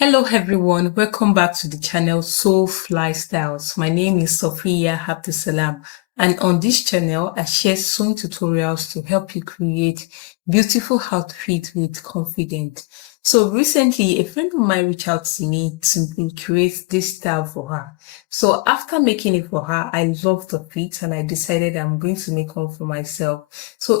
Hello everyone, welcome back to the channel Soul Lifestyles. My name is Sophia Abdusalam, and on this channel I share sewing tutorials to help you create beautiful outfits with confidence. So recently a friend of mine reached out to me to create this style for her. So after making it for her, I loved the fit and I decided I'm going to make one for myself. So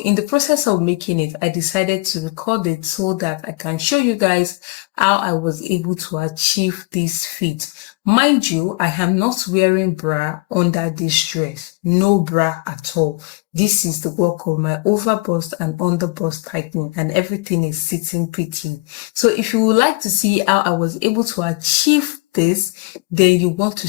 in the process of making it, I decided to record it so that I can show you guys how I was able to achieve this fit. Mind you, I am not wearing bra under this dress. No bra at all. This is the work of my over bust and under bust tightening, and everything is sitting pretty. So if you would like to see how I was able to achieve this, then you want to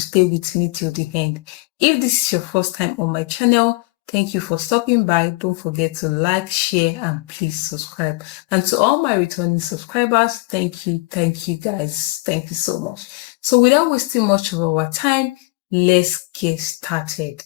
stay with me till the end. If this is your first time on my channel, thank you for stopping by. Don't forget to like, share, and please subscribe. And to all my returning subscribers, thank you guys. Thank you so much. So without wasting much of our time, let's get started.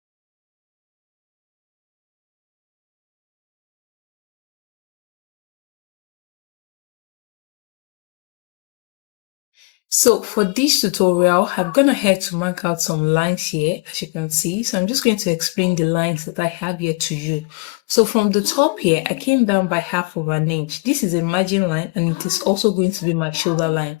So for this tutorial, I'm going to head to mark out some lines here, as you can see. So I'm just going to explain the lines that I have here to you. So from the top here, I came down by half of an inch. This is a margin line and it is also going to be my shoulder line.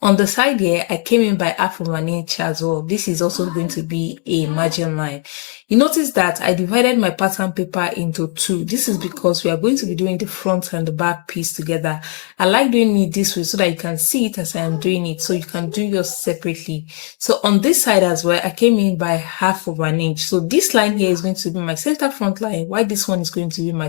On the side here, I came in by half of an inch as well. This is also going to be a margin line. You notice that I divided my pattern paper into two. This is because we are going to be doing the front and the back piece together. I like doing it this way so that you can see it as I am doing it, so you can do yours separately. So on this side as well, I came in by half of an inch. So this line here is going to be my center front line, while this one is going to be my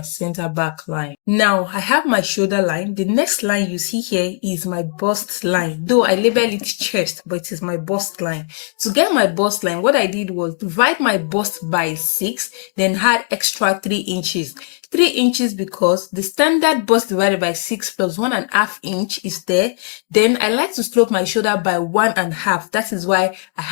center back line. Now I have my shoulder line. The next line you see here is my bust line. Though I label it chest, but it is my bust line. To get my bust line, what I did was divide my bust by 6, then add extra 3 inches. 3 inches because the standard bust divided by 6 plus 1.5 inch is there. Then I like to slope my shoulder by 1.5. That is why I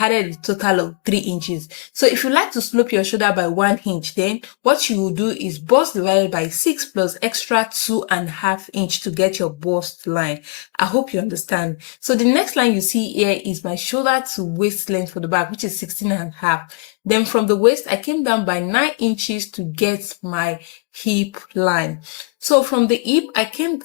added a total of 3 inches. So if you like to slope your shoulder by 1 inch, then what you will do is bust divided by 6 plus extra 2.5 inch to get your bust line. I hope you understand. So the next line you see here is my shoulder to waist length for the back, which is 16.5. Then from the waist, I came down by 9 inches to get my hip line. So from the hip,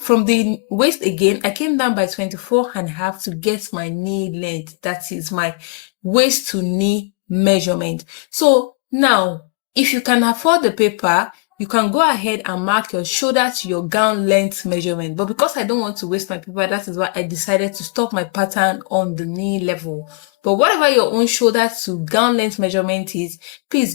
from the waist again, I came down by 24.5 to get my knee length. That is my waist to knee measurement. So now, if you can afford the paper, you can go ahead and mark your shoulder to your gown length measurement. But because I don't want to waste my paper, that is why I decided to stop my pattern on the knee level. But whatever your own shoulder to gown length measurement is, please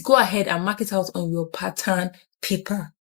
go ahead and mark it out on your pattern paper.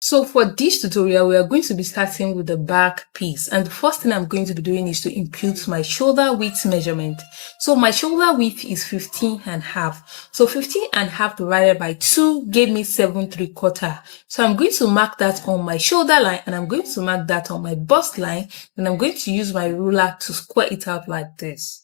So for this tutorial, we are going to be starting with the back piece. And the first thing I'm going to be doing is to impute my shoulder width measurement. So my shoulder width is 15.5. So 15.5 divided by 2 gave me 7.75. So I'm going to mark that on my shoulder line and I'm going to mark that on my bust line. And I'm going to use my ruler to square it out like this.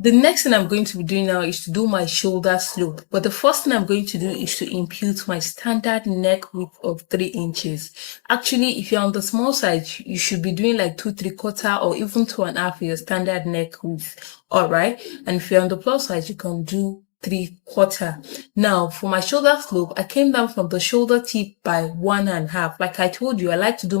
The next thing I'm going to be doing now is to do my shoulder slope. But the first thing I'm going to do is to impute my standard neck width of 3 inches. Actually, if you're on the small side, you should be doing like 2.75 or even 2.5 for your standard neck width. Alright. And if you're on the plus side, you can do 3/4. Now for my shoulder slope, I came down from the shoulder tip by 1.5. Like I told you, I like to do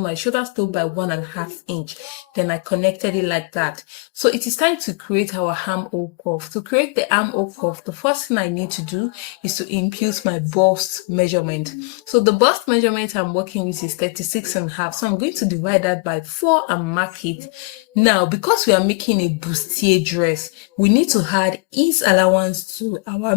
my shoulder slope by 1.5 inch. Then I connected it like that. So it is time to create our armhole curve. To create the armhole curve, the first thing I need to do is to impute my bust measurement. So the bust measurement I'm working with is 36.5. So I'm going to divide that by 4 and mark it. Now, because we are making a bustier dress, we need to add ease allowance to our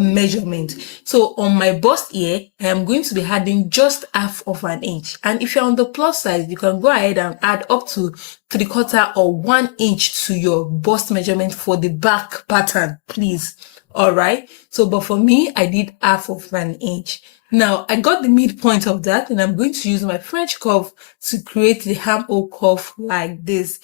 measurement. So on my bust here, I am going to be adding just half of an inch. And if you're on the plus side, you can go ahead and add up to 3/4 or 1 inch to your bust measurement for the back pattern, please. All right. So, but for me, I did half of an inch. Now, I got the midpoint of that, and I'm going to use my French curve to create the armhole curve like this.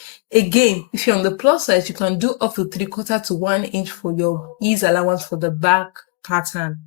Again, if you're on the plus side, you can do up to 3/4 to 1 inch for your ease allowance for the back pattern.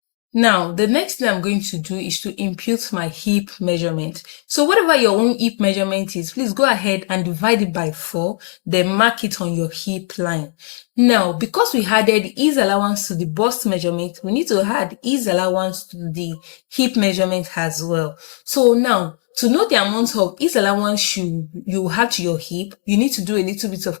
Now, the next thing I'm going to do is to impute my hip measurement. So whatever your own hip measurement is, please go ahead and divide it by 4, then mark it on your hip line. Now, because we added ease allowance to the bust measurement, we need to add ease allowance to the hip measurement as well. So now, to know the amount of ease allowance you have to your hip, you need to do a little bit of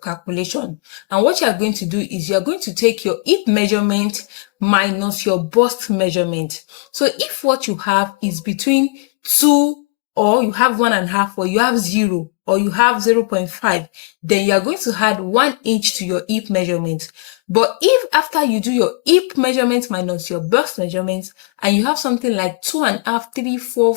calculation. And what you are going to do is you are going to take your hip measurement minus your bust measurement. So if what you have is between 2, or you have 1.5, or you have 0, or you have 0.5, then you are going to add 1 inch to your hip measurement. But if after you do your hip measurement minus your bust measurement, and you have something like 2.5, 3, 4,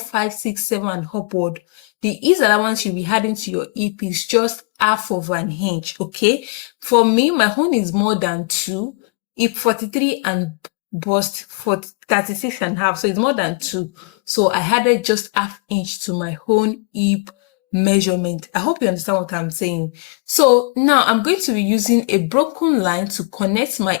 5, 6, 7, and upward, the ease allowance you'll be adding to your hip is just half of an inch, okay? For me, my own is more than 2, hip 43 and bust for 36.5, so it's more than 2. So I added just half inch to my own hip measurement. I hope you understand what I'm saying. So now I'm going to be using a broken line to connect my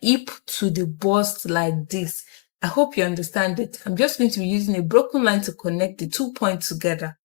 hip to the bust like this. I hope you understand it. I'm just going to be using a broken line to connect the 2 points together.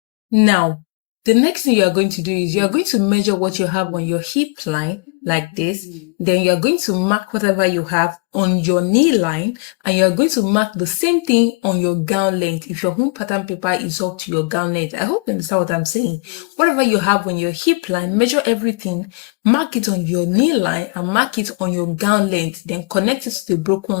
Now, the next thing you are going to do is you are going to measure what you have on your hip line like this. Then you are going to mark whatever you have on your knee line, and you are going to mark the same thing on your gown length if your home pattern paper is up to your gown length. I hope you understand what I'm saying. Whatever you have on your hip line, measure everything, mark it on your knee line, and mark it on your gown length, then connect it to the broken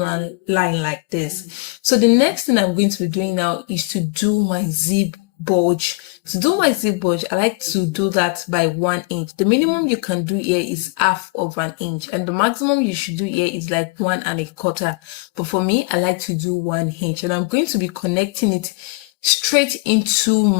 line like this. So the next thing I'm going to be doing now is to do my zip bulge. To do my zip bulge, I like to do that by 1 inch. The minimum you can do here is half of an inch, and the maximum you should do here is like 1.25. But for me, I like to do 1 inch, and I'm going to be connecting it straight into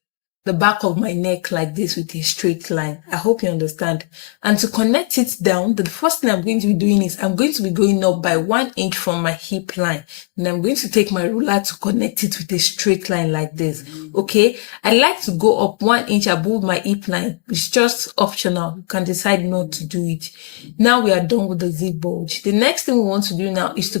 the back of my neck like this with a straight line. I hope you understand. And to connect it down, the first thing I'm going to be doing is I'm going to be going up by 1 inch from my hip line. And I'm going to take my ruler to connect it with a straight line like this. Okay? I like to go up 1 inch above my hip line. It's just optional. You can decide not to do it. Now we are done with the zip bulge. The next thing we want to do now is to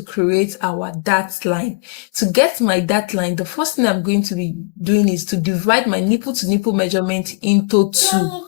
create our dart line. To get my dart line, the first thing I'm going to be doing is to divide my nipple to nipple measurement into 2.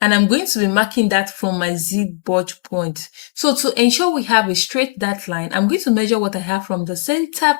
And I'm going to be marking that from my zip bulge point. So to ensure we have a straight dart line, I'm going to measure what I have from the center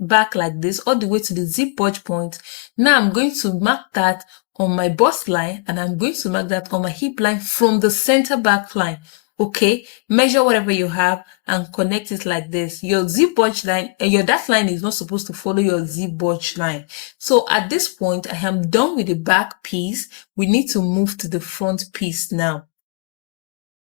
back like this all the way to the zip bulge point. Now I'm going to mark that on my bust line, and I'm going to mark that on my hip line from the center back line. Okay, measure whatever you have and connect it like this. Your zip bulge line, your dart line is not supposed to follow your zip bulge line. So at this point, I am done with the back piece. We need to move to the front piece now.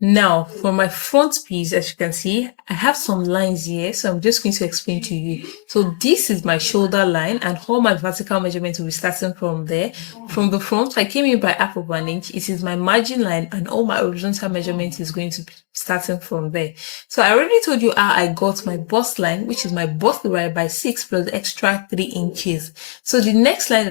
Now, for my front piece, as you can see, I have some lines here, so I'm just going to explain to you. So this is my shoulder line, and all my vertical measurements will be starting from there. From the front, I came in by half of an inch. It is my margin line, and all my horizontal measurement is going to be starting from there. So I already told you how I got my bust line, which is my bust divided by 6 plus extra 3 inches. So the next line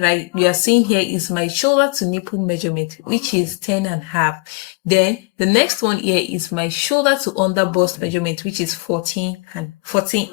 that we are seeing here is my shoulder to nipple measurement, which is 10.5. Then the next one here is my shoulder to under bust measurement, which is 14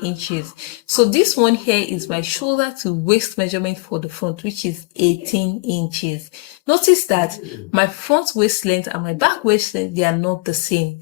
inches. So this one here is my shoulder to waist measurement for the front, which is 18 inches. Notice that my front waist length and my back waist length, they are not the same.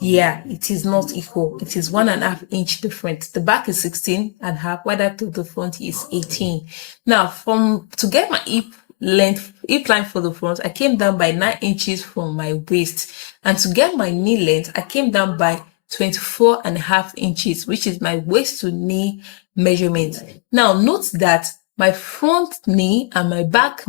Yeah, it is not equal. It is 1.5 inch different. The back is 16.5, while that to the front is 18. Now, to get my hip line for the front, I came down by 9 inches from my waist, and to get my knee length, I came down by 24.5 inches, which is my waist to knee measurement. Now, note that my front knee and my back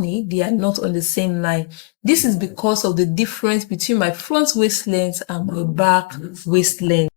knee, they are not on the same line. This is because of the difference between my front waist length and my back waist length.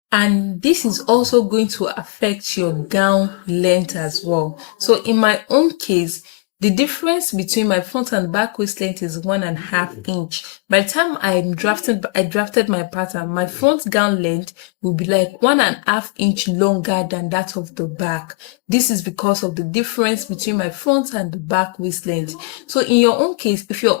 And this is also going to affect your gown length as well. So in my own case, the difference between my front and back waist length is 1.5 inch. By the time I drafted my pattern, my front gown length will be like 1.5 inch longer than that of the back. This is because of the difference between my front and the back waist length. So in your own case, if your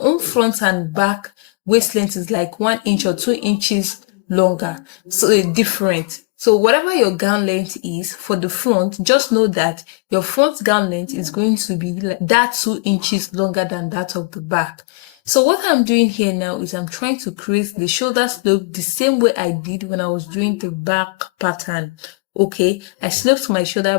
own front and back waist length is like 1 inch or 2 inches longer, so different. So whatever your gown length is for the front, just know that your front gown length is going to be like that 2 inches longer than that of the back. So what I'm doing here now is I'm trying to create the shoulder slope the same way I did when I was doing the back pattern. Okay, I sloped my shoulder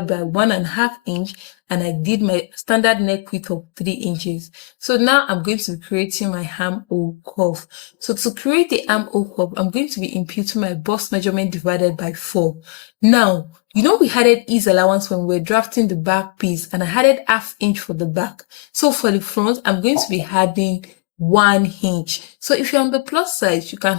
by 1.5 inch and I did my standard neck width of 3 inches. So now I'm going to be creating my armhole curve. So to create the armhole curve, I'm going to be imputing my bust measurement divided by 4. Now, you know we added ease allowance when we were drafting the back piece, and I added 1/2 inch for the back. So for the front, I'm going to be adding 1 inch. So if you're on the plus side, you can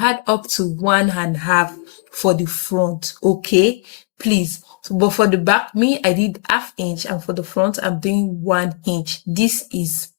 add up to 1.5 for the front, okay? Please. So, but for the back, I did 1/2 inch, and for the front, I'm doing 1 inch. This is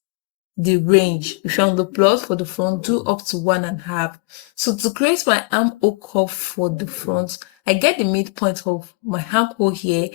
the range. If you're on the plus for the front, do up to 1.5. So to create my armhole curve for the front, I get the midpoint of my armhole here.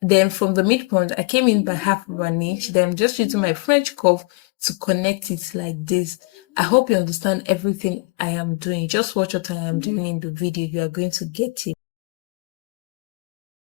Then from the midpoint, I came in by 1/2 inch. Then I'm just using my French curve to connect it like this. I hope you understand everything I am doing. Just watch what I am doing in the video. You are going to get it.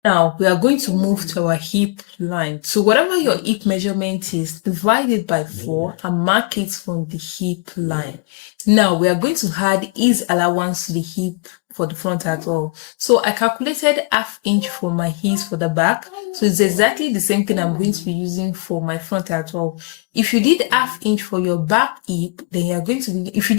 Now we are going to move to our hip line. So whatever your hip measurement is, divide it by 4 and mark it from the hip line. Now we are going to add ease allowance to the hip for the front as well. So I calculated 1/2 inch for my ease for the back. So it's exactly the same thing I'm going to be using for my front as well. If you did 1/2 inch for your back hip, then you're going to be, if you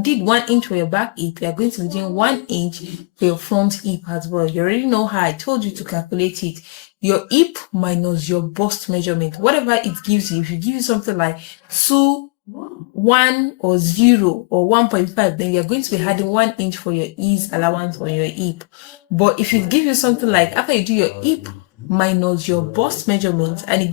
did 1 inch for your back hip, you're going to be doing 1 inch for your front hip as well. You already know how I told you to calculate it. Your hip minus your bust measurement, whatever it gives you. If you give you something like 2, 1 or 0 or 1.5, then you're going to be adding 1 inch for your ease allowance on your hip. But if it gives you something like, after you do your hip minus your bust measurement, and it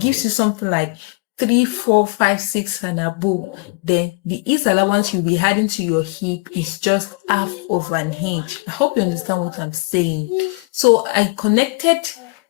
gives you something like 3, 4, 5, 6 and above, then the ease allowance you'll be adding to your hip is just 1/2 inch. I hope you understand what I'm saying. So I connected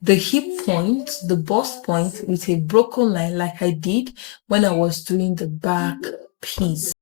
the hip point, the bust point, with a broken line like I did when I was doing the back piece.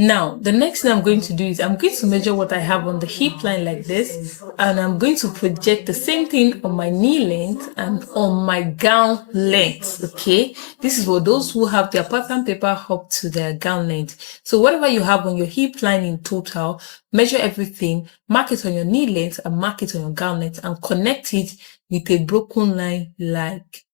Now, the next thing I'm going to do is I'm going to measure what I have on the hip line like this, and I'm going to project the same thing on my knee length and on my gown length, okay? This is for those who have their pattern paper up to their gown length. So whatever you have on your hip line in total, measure everything, mark it on your knee length and mark it on your gown length, and connect it with a broken line like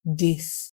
this.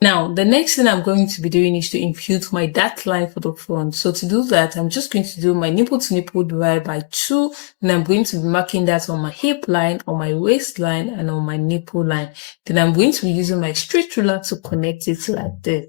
Now, the next thing I'm going to be doing is to impute my dart line for the front. So to do that, I'm just going to do my nipple to nipple divided by 2, and I'm going to be marking that on my hip line, on my waistline, and on my nipple line. Then I'm going to be using my straight ruler to connect it like this.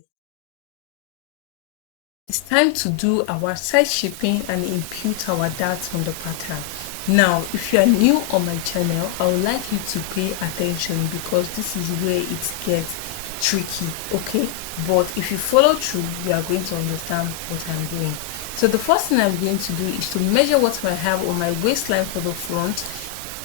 It's time to do our side shaping and impute our darts on the pattern. Now, if you are new on my channel, I would like you to pay attention because this is where it gets tricky, okay? But if you follow through, you are going to understand what I'm doing. So the first thing I'm going to do is to measure what I have on my waistline for the front,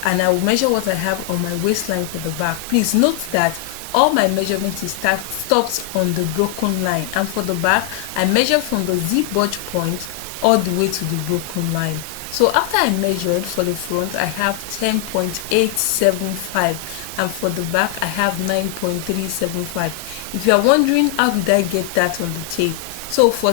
and I will measure what I have on my waistline for the back. Please note that all my measurement is stopped on the broken line, and for the back I measure from the Z-bunch point all the way to the broken line. So after I measured for the front, I have 10.875, and for the back I have 9.375. If you are wondering how did I get that on the tape, so for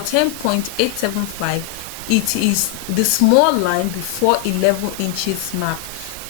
10.875 it is the small line before 11 inches mark,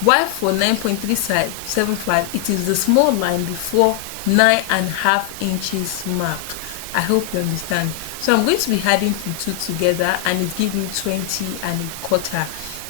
while for 9.375 it is the small line before 9.5 inches mark. I hope you understand. So I'm going to be adding the two together and it gives me 20.25.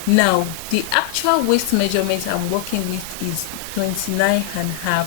Now the actual waist measurement I'm working with is 29.5.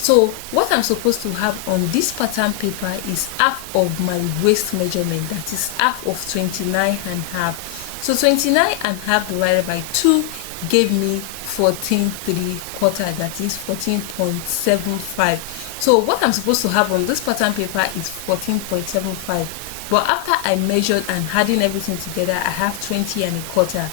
So what I'm supposed to have on this pattern paper is half of my waist measurement, that is half of 29.5. So 29.5 divided by 2 gave me 14.75, that is 14.75. So what I'm supposed to have on this pattern paper is 14.75, but after I measured and adding everything together, I have 20.25.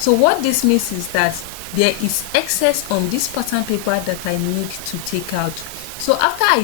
So what this means is that there is excess on this pattern paper that I need to take out. So after I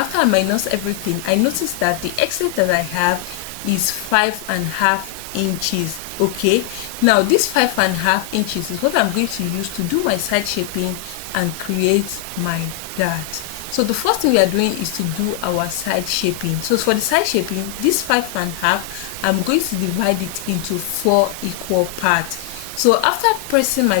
minus everything, I noticed that the excess that I have is 5.5 inches. Okay, now this 5.5 inches is what I'm going to use to do my side shaping and create my dart. So the first thing we are doing is to do our side shaping. So for the side shaping, this 5.5, I'm going to divide it into 4 equal parts. So after pressing my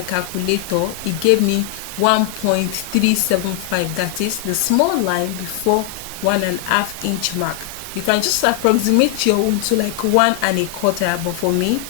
calculator, it gave me 1.375, that is the small line before 1.5 inch mark. You can just approximate your own to like 1.25, but for me,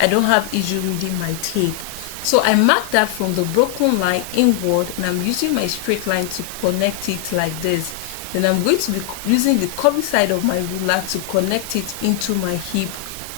I don't have issue reading my tape. So I marked that from the broken line inward, and I'm using my straight line to connect it like this. Then I'm going to be using the curvy side of my ruler to connect it into my hip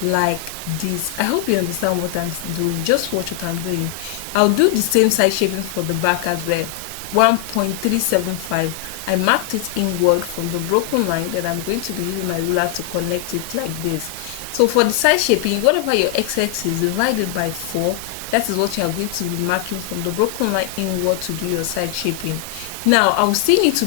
like this. I hope you understand what I'm doing. Just watch what I'm doing. I'll do the same side shaping for the back as well. 1.375. I marked it inward from the broken line, then I'm going to be using my ruler to connect it like this. So for the side shaping, whatever your XX is, divided by 4. That is what you are going to be marking from the broken line inward to do your side shaping. Now I will still need to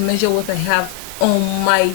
measure what I have on my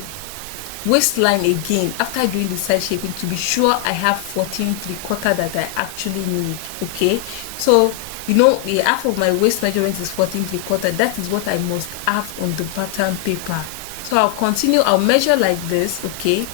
waistline again after doing the side shaping to be sure I have 14.75 that I actually need. Okay, so you know the half of my waist measurement is 14.75. That is what I must have on the pattern paper. So I'll continue. I'll measure like this. Okay,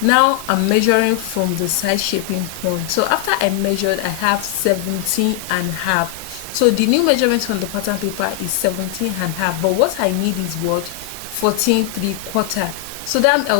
now I'm measuring from the side shaping point. So after I measured, I have 17.5. So the new measurement from the pattern paper is 17.5, but what I need is what? 14.75. So that I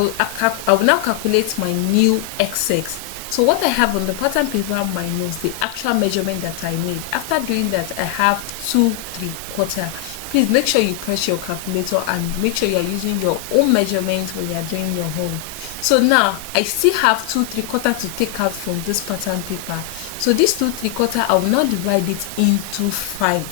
will now calculate my new XX. So what I have on the pattern paper minus the actual measurement that I need. After doing that, I have 2.75. Please make sure you press your calculator and make sure you are using your own measurements when you are doing your own. So now I still have 2.75 to take out from this pattern paper. So this 2.75, I will now divide it into 5.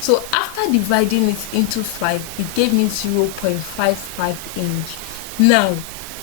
So after dividing it into 5, it gave me 0.55 inch. Now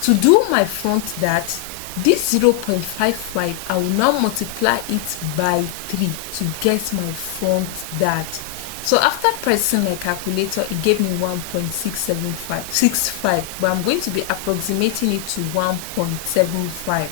to do my front dart, this 0.55, I will now multiply it by 3 to get my front dart. So after pressing my calculator, it gave me 1.675, but I'm going to be approximating it to 1.75.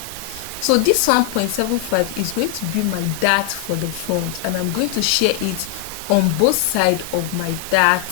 So this 1.75 is going to be my dart for the front, and I'm going to share it on both sides of my dart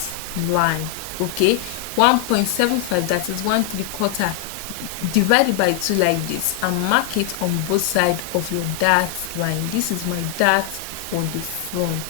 line. Okay, 1.75, that is 1.75 divided by 2 like this, and mark it on both sides of your dart line. This is my dart for the front.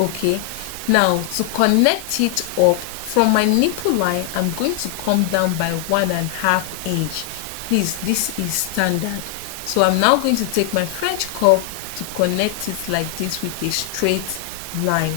Okay, now to connect it up from my nipple line, I'm going to come down by 1.5 inch. Please, this is standard. So I'm now going to take my French curve to connect it like this with a straight line.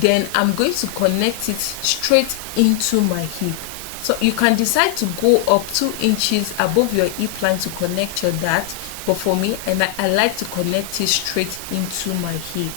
Then I'm going to connect it straight into my hip. So you can decide to go up 2 inches above your hip line to connect your dart, but for me, I like to connect it straight into my hip.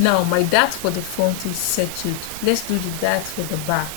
Now my dart for the front is settled. Let's do the dart for the back.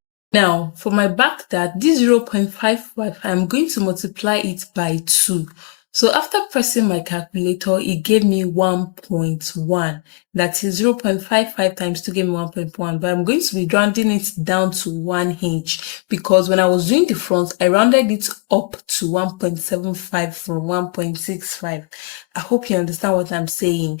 Now for my back dart, this 0.55, I'm going to multiply it by 2. So after pressing my calculator, it gave me 1.1. That is 0.55 times 2 gave me 1.1. But I'm going to be rounding it down to 1 inch because when I was doing the front, I rounded it up to 1.75 from 1.65. I hope you understand what I'm saying.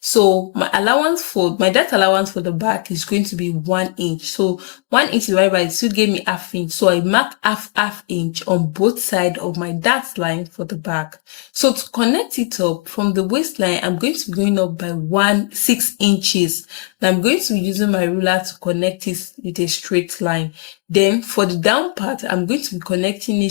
So my dart allowance for the back is going to be 1 inch. So 1 inch divided by 2 gave me ½ inch. So I mark half inch on both sides of my dart line for the back. So to connect it up from the waistline, I'm going to be going up by 6 inches. And I'm going to be using my ruler to connect it with a straight line. Then for the down part, I'm going to be connecting it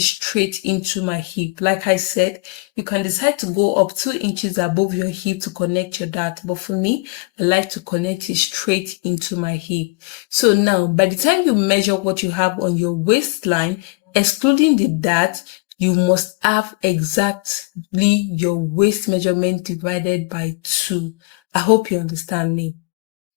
straight into my hip. Like I said, you can decide to go up 2 inches above your hip to connect your dart. But for me, I like to connect it straight into my hip. So now, by the time you measure what you have on your waistline, excluding the dart, you must have exactly your waist measurement divided by 2. I hope you understand me.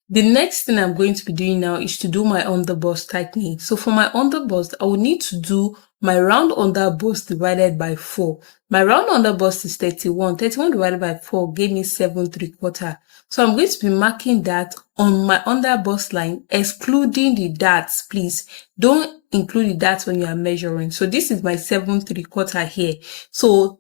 The next thing I'm going to be doing now is to do my underbust tightening. So for my underbust, I will need to do my round under bust divided by 4. My round under bust is 31. 31 divided by 4 gave me 7 3/4. So I'm going to be marking that on my under bust line, excluding the darts, please. Don't include the darts when you are measuring. So this is my 7 3/4 here. So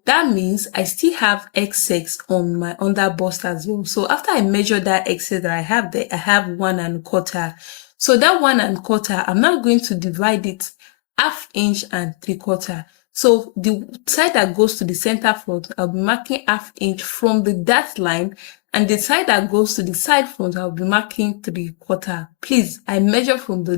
that means I still have excess on my under bust as well. So after I measure that excess that I have there, I have 1 1/4. So that 1 1/4, I'm now going to divide it 1/2 inch and 3/4. So the side that goes to the center front, I'll be marking 1/2 inch from the dart line, and the side that goes to the side front, I'll be marking 3/4. Please, I measure from the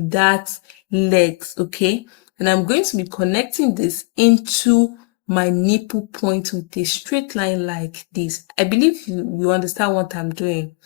dart legs, okay? And I'm going to be connecting this into my nipple point with a straight line like this. I believe you understand what I'm doing.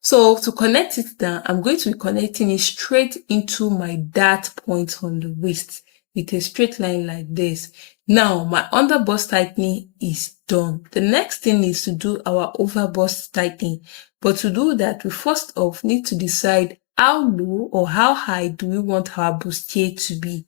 So to connect it down, I'm going to be connecting it straight into my dart point on the waist with a straight line like this. Now, my under bust tightening is done. The next thing is to do our over bust tightening. But to do that, we first off need to decide how low or how high do we want our bustier to be.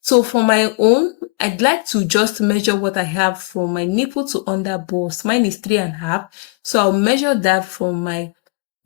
So for my own, I'd like to just measure what I have from my nipple to under bust. Mine is 3.5. So I'll measure that from my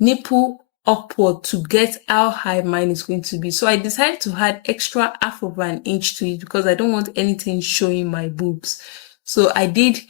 nipple upward to get how high mine is going to be. So I decided to add extra 1/2 inch to it because I don't want anything showing my boobs. So I did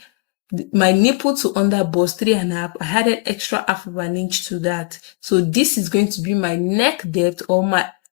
my nipple to under bust 3.5. I added extra 1/2 inch to that. So this is going to be my neck depth or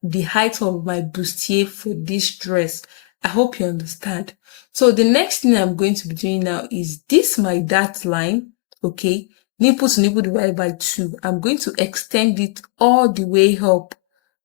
the height of my bustier for this dress. I hope you understand. So the next thing I'm going to be doing now is this my dart line, okay? Nipple to nipple divided by 2. I'm going to extend it all the way up,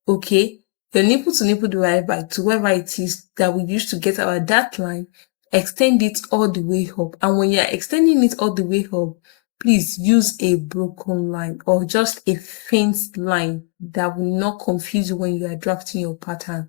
okay? The nipple to nipple divided by 2, whatever it is that we use to get our dart line, extend it all the way up. And when you're extending it all the way up, please use a broken line or just a faint line that will not confuse you when you are drafting your pattern.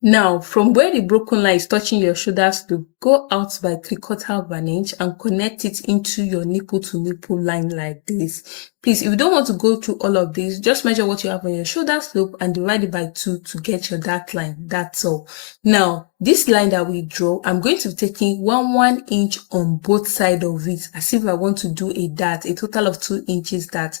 Now, from where the broken line is touching your shoulders, to go out by 3/4 inch and connect it into your nipple to nipple line like this. Please, if you don't want to go through all of this, just measure what you have on your shoulder slope and divide it by 2 to get your dart line. That's all. Now, this line that we draw, I'm going to be taking 1 inch on both sides of it, as if I want to do a dart, a total of 2 inches dart.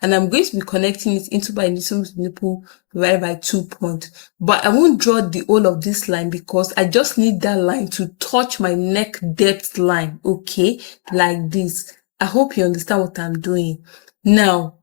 And I'm going to be connecting it into my nipple to nipple divided by 2 points. But I won't draw the whole of this line because I just need that line to touch my neck depth line, okay? Like this. I hope you understand what I'm doing. Now,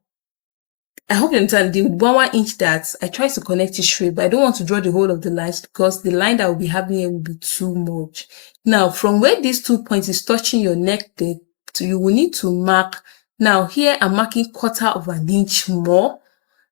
I hope you understand the 1 inch that I try to connect it straight, but I don't want to draw the whole of the lines because the line that we'll be having here will be too much. Now, from where these 2 points is touching your neck depth, you will need to mark. Now, here I'm marking 1/4 inch more.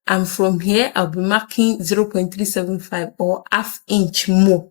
And from here, I'll be marking 0.375 or 1/2 inch more.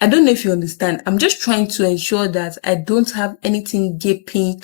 I don't know if you understand. I'm just trying to ensure that I don't have anything gaping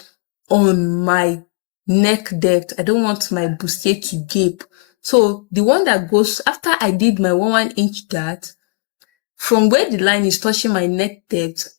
on my neck depth. I don't want my bustier to gape. So the one that goes after I did my 1 inch dart, from where the line is touching my neck depth,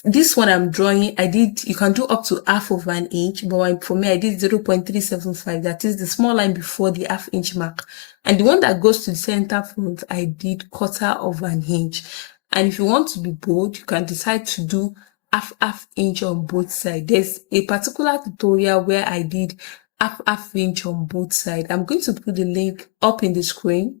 this one I'm drawing, you can do up to 1/2 inch, but for me, I did 0.375. That is the small line before the 1/2 inch mark. And the one that goes to the center front, I did 1/4 inch. And if you want to be bold, you can decide to do 1/2 inch on both sides. There's a particular tutorial where I did 1/2 inch on both sides. I'm going to put the link up in the screen. You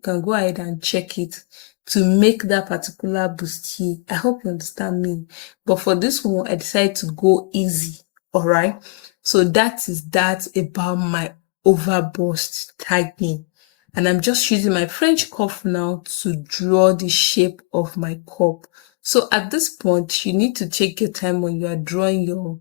can go ahead and check it to make that particular bustier. I hope you understand me. But for this one, I decided to go easy. All right. So that is that about my over bust tightening. And I'm just using my French cuff now to draw the shape of my cup. So at this point, you need to take your time when you are drawing your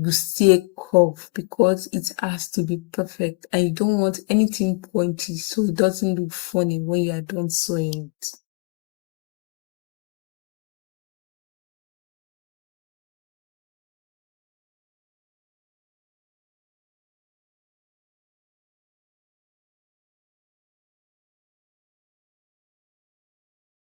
bustier curve because it has to be perfect and you don't want anything pointy so it doesn't look funny when you are done sewing it.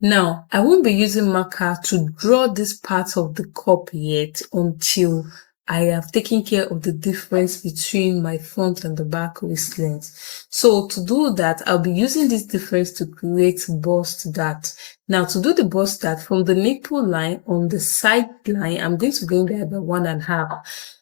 Now, I won't be using marker to draw this part of the cup yet until I have taken care of the difference between my front and the back waist length. So to do that, I'll be using this difference to create bust dart. Now to do the bust dart, from the nipple line on the side line, I'm going to go in there by 1.5.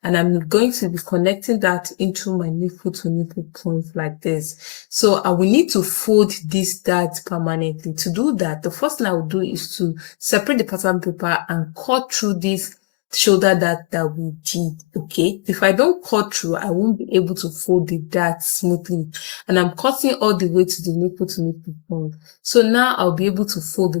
And I'm going to be connecting that into my nipple to nipple point like this. So I will need to fold this dart permanently. To do that, the first thing I will do is to separate the pattern paper and cut through this shoulder that we did. Okay, if I don't cut through, I won't be able to fold the dart smoothly, and I'm cutting all the way to the nipple to nipple point. So now I'll be able to fold the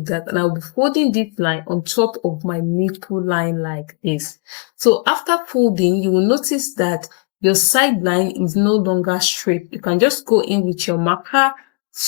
dart, and I'll be folding this line on top of my nipple line like this. So after folding, you will notice that your side line is no longer straight. You can just go in with your marker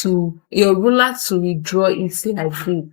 to your ruler to redraw it like this.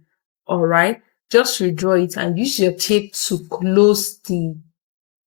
All right, just redraw it and use your tape to close the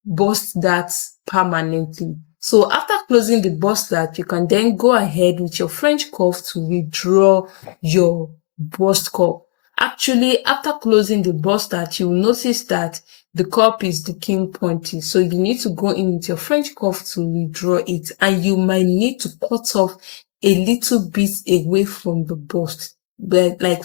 bust dart permanently. So after closing the bust dart, you can then go ahead with your French cuff to redraw your bust cup. Actually, after closing the bust dart, you will notice that the cup is looking pointy. So you need to go in with your French cuff to redraw it, and you might need to cut off a little bit away from the bust, but like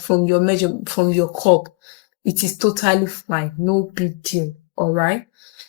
from your from your cup. It is totally fine, no big deal. All right.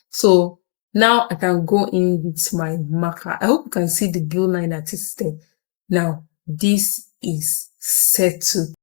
So now I can go in with my marker. I hope you can see the blue line that is there. Now this is settled.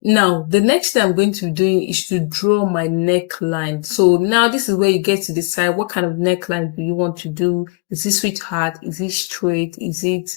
Now, the next thing I'm going to be doing is to draw my neckline. So now this is where you get to decide what kind of neckline do you want to do. Is it sweetheart? Is it straight? Is it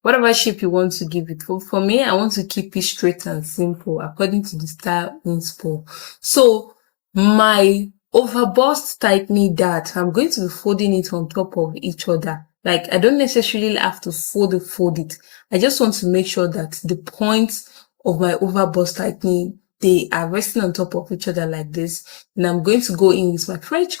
whatever shape you want to give it? For me, I want to keep it straight and simple according to the style inspo. So my overbust tightening dart, I'm going to be folding it on top of each other. Like, I don't necessarily have to fold it. I just want to make sure that the points of my overbust tightening, they are resting on top of each other like this. And I'm going to go in with my French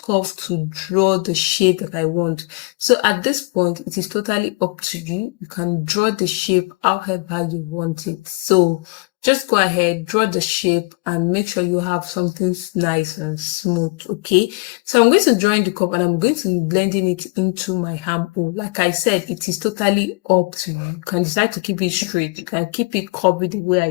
curve to draw the shape that I want. So at this point, it is totally up to you. You can draw the shape however you want it. So just go ahead, draw the shape, and make sure you have something nice and smooth, okay? So I'm going to draw in the cup, and I'm going to be blending it into my armhole. Like I said, it is totally up to you. You can decide to keep it straight. You can keep it covered the way I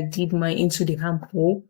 did mine into the armhole.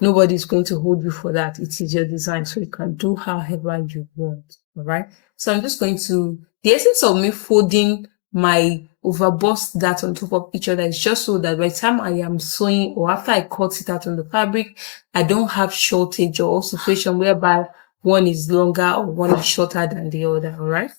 Nobody's going to hold you for that. It is your design, so you can do however you want, all right? So I'm just going to, the essence of me folding my overbust dart on top of each other is just so that by the time I am sewing or after I cut it out on the fabric, I don't have shortage or situation whereby one is longer or one is shorter than the other, all right?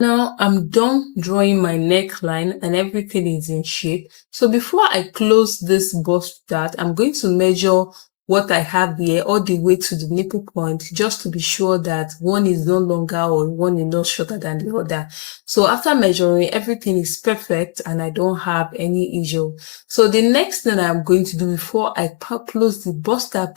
Now I'm done drawing my neckline and everything is in shape. So before I close this bust dart, I'm going to measure what I have here all the way to the nipple point, just to be sure that one is no longer or one is not shorter than the other. So after measuring, everything is perfect and I don't have any issue. So the next thing I'm going to do before I close the bust dart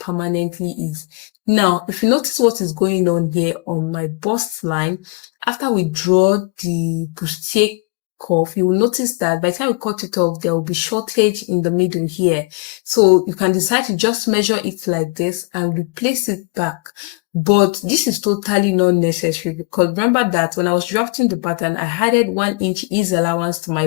permanently is, now if you notice what is going on here on my bust line, after we draw the bustier curve, you will notice that by the time we cut it off, there will be shortage in the middle here. So you can decide to just measure it like this and replace it back. But this is totally not necessary, because remember that when I was drafting the pattern, I added 1 inch ease allowance to my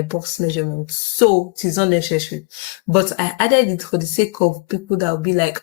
box measurement. So it is not necessary. But I added it for the sake of people that will be like,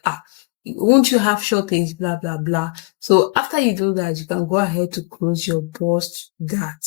won't you have shortage, blah, blah, blah. So after you do that, you can go ahead to close your bust dart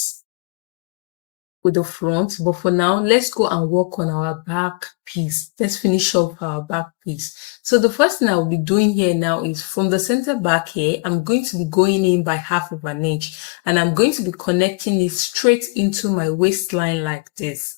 with the front. But for now, let's go and work on our back piece. Let's finish off our back piece. So the first thing I'll be doing here now is from the center back here, I'm going to be going in by 1/2 inch, and I'm going to be connecting it straight into my waistline like this.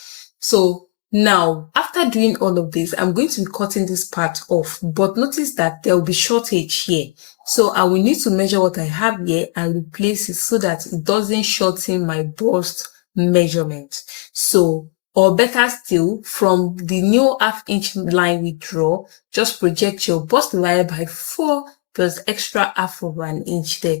So now, after doing all of this, I'm going to be cutting this part off, but notice that there will be shortage here. So I will need to measure what I have here and replace it so that it doesn't shorten my bust measurement. So, or better still, from the new 1/2 inch line we draw, just project your bust divided by 4 plus extra 1/2 inch there,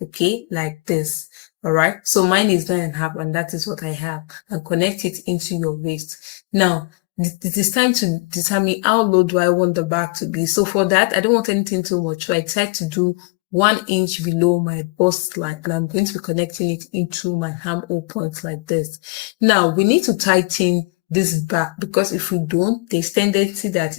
okay, like this. All right, so mine is 9.5, and that is what I have, and connect it into your waist. Now, it is time to determine how low do I want the back to be. So for that, I don't want anything too much. So I decided to do 1 inch below my bust line, and I'm going to be connecting it into my armhole point like this. Now we need to tighten this back, because if we don't, there's tendency that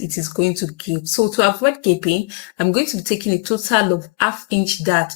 it is going to gape. So to avoid gaping, I'm going to be taking a total of ½ inch dart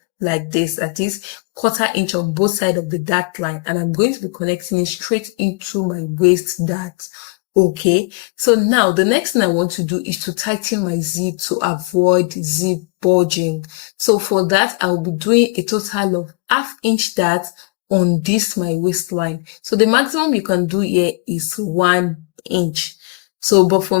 like this, that is 1/4 inch on both sides of the dart line, and I'm going to be connecting it straight into my waist dart. Okay, so now the next thing I want to do is to tighten my zip to avoid zip bulging. So for that, I'll be doing a total of ½ inch dart on this my waistline. So the maximum you can do here is 1 inch. So but for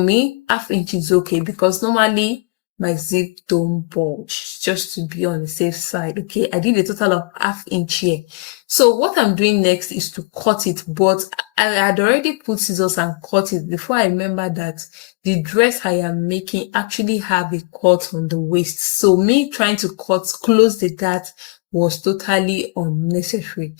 me, ½ inch is okay, because normally my zip don't bulge, just to be on the safe side. Okay, I did a total of ½ inch here. So what I'm doing next is to cut it, but I had already put scissors and cut it before I remember that the dress I am making actually have a cut on the waist. So me trying to close the dart was totally unnecessary.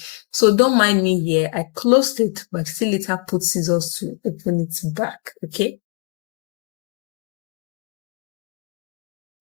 So don't mind me here. I closed it, but still later put scissors to open it back. Okay.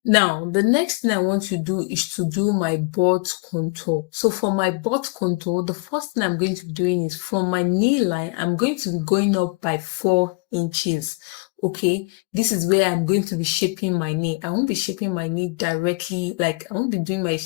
Now, the next thing I want to do is to do my butt contour. So for my butt contour, the first thing I'm going to be doing is from my knee line, I'm going to be going up by 4 inches. Okay, this is where I'm going to be shaping my knee. I won't be shaping my knee directly, like I won't be doing my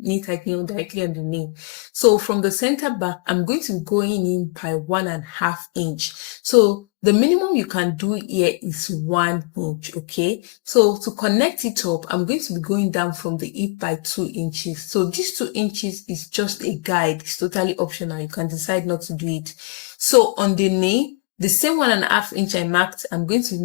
knee tightening directly on the knee. So from the center back, I'm going to be going in by 1.5 inch. So the minimum you can do here is 1 inch. Okay, so to connect it up, I'm going to be going down from the hip by 2 inches. So this 2 inches is just a guide. It's totally optional. You can decide not to do it. So on the knee, the same 1.5 inch I marked, I'm going to be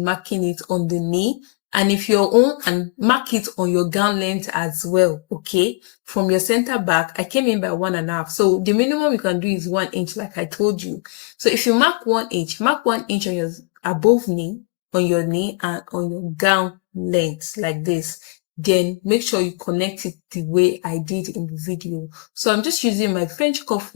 marking it on the knee. And if you're on, and mark it on your gown length as well. Okay, from your center back, I came in by 1.5. So the minimum you can do is 1 inch, like I told you. So if you mark 1 inch, mark 1 inch on your above knee, on your knee, and on your gown length like this. Then make sure you connect it the way I did in the video. So I'm just using my French cuff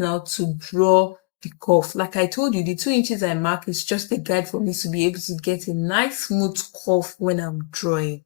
now to draw the cuff. Like I told you, the 2 inches I mark is just a guide for me to be able to get a nice smooth cuff when I'm drawing.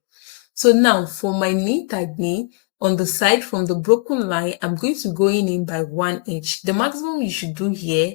So now for my knee tightening, on the side from the broken line, I'm going to go in by 1 inch. The maximum you should do here,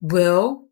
well,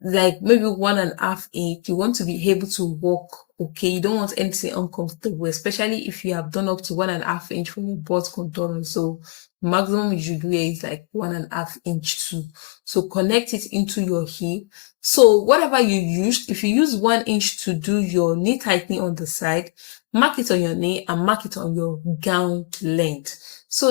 like maybe 1.5 inch. You want to be able to walk. Okay, you don't want anything uncomfortable, especially if you have done up to 1.5 inch from your butt contour. So maximum you should do here is like 1.5 inch too. So connect it into your hip. So whatever you use, if you use 1 inch to do your knee tightening on the side, mark it on your knee and mark it on your gown length. So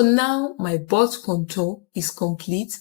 now my butt contour is complete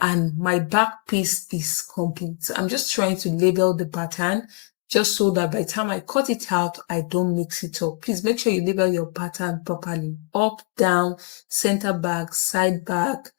and my back piece is complete. So I'm just trying to label the pattern just so that by the time I cut it out, I don't mix it up. Please make sure you label your pattern properly. Up, down, center back, side back,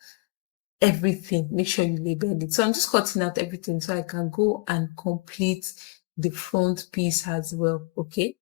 everything. Make sure you label it. So I'm just cutting out everything so I can go and complete the front piece as well. Okay.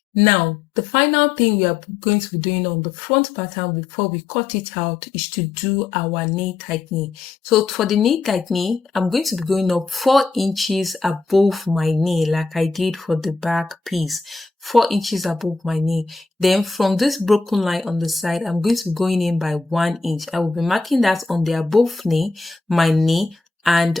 Now, the final thing we are going to be doing on the front pattern before we cut it out is to do our knee tightening. So for the knee tightening, I'm going to be going up 4 inches above my knee, like I did for the back piece. 4 inches above my knee. Then from this broken line on the side, I'm going to be going in by 1 inch. I will be marking that on the above knee, my knee, and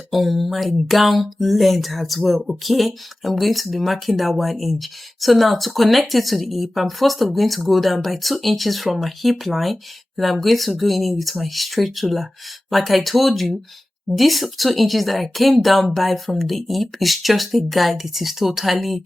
on my gown length as well. Okay, I'm going to be marking that 1 inch. So now to connect it to the hip, I'm first going to go down by 2 inches from my hip line, and I'm going to go in with my straight ruler. Like I told you, these 2 inches that I came down by from the hip is just a guide. It is totally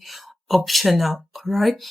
optional. All right.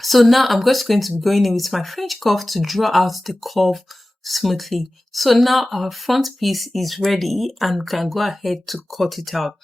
So now I'm just going to be going in with my French cuff to draw out the curve smoothly. So now our front piece is ready and we can go ahead to cut it out.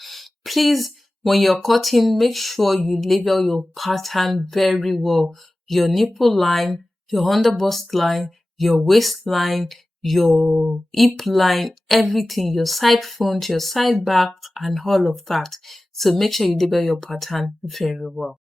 Please, when you're cutting, make sure you label your pattern very well. Your nipple line, your under bust line, your waistline, your hip line, everything, your side front, your side back, and all of that. So make sure you label your pattern very well.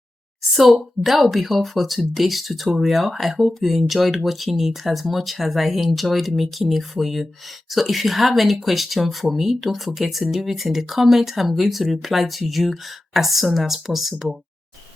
So that will be all for today's tutorial. I hope you enjoyed watching it as much as I enjoyed making it for you. So if you have any question for me, don't forget to leave it in the comment. I'm going to reply to you as soon as possible.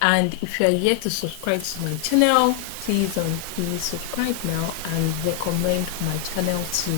And if you are yet to subscribe to my channel, please subscribe now and recommend my channel to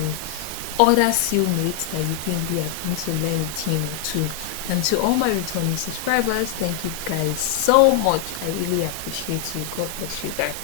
other sealmates that you think they are going to learn a thing or two. And to all my returning subscribers, thank you guys so much. I really appreciate you. God bless you guys.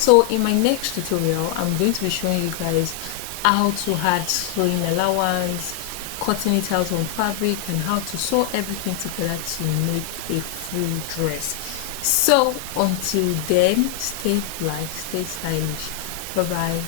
So in my next tutorial, I'm going to be showing you guys how to add sewing allowance, cutting it out on fabric, and how to sew everything together to make a full dress. So until then, stay fly, stay stylish. Bye bye.